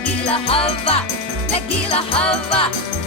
Nagila hava, nagila hava,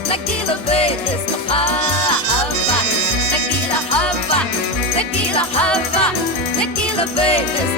nagila vegas hava, nagila hava, nagila hava, nagila vegas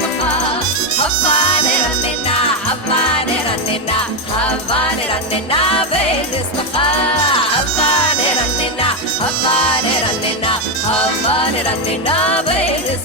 hava nera nena, hava nera nena, hava nera nena vegas hava nera nena, hava nera nena, hava nera nena vegas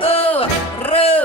oh ru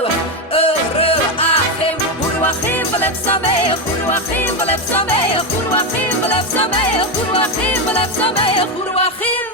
achim huru achim v'lev sameach huru achim v'lev sameach huru achim v'lev sameach huru achim v'lev sameach huru achim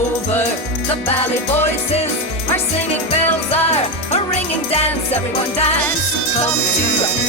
over the valley voices are singing, bells are ringing, dance everyone dance, come to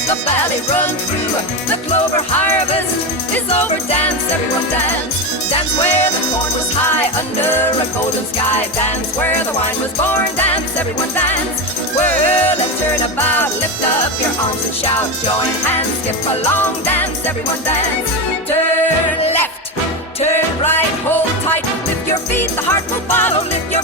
the valley, run through the clover harvest is over, dance everyone dance, dance where the corn was high under a golden sky, dance where the wine was born, dance everyone dance, whirl and turn about, lift up your arms and shout, join hands, skip along, dance everyone dance, turn left, turn right, hold tight, lift your feet, the heart will follow, lift your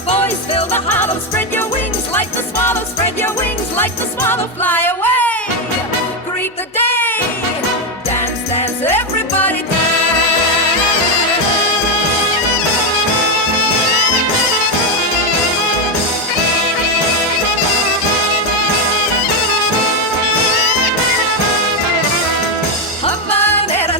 voice, fill the hollow, spread your wings like the swallow, spread your wings like the swallow, fly away, greet the day, dance, dance, everybody dance.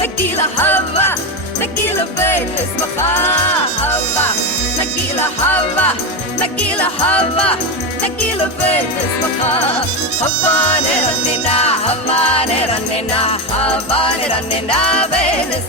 Nagila hava, nagila vegas hava, nagila hava, nagila hava, nagila vegas hava nera nena, hava nera nena, hava nera nena vegas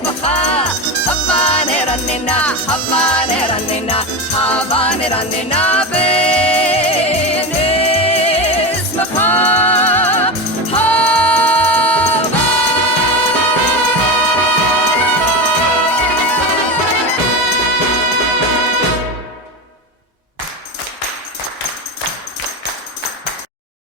hava nera nena, hava nera nena, hava nera nena vegas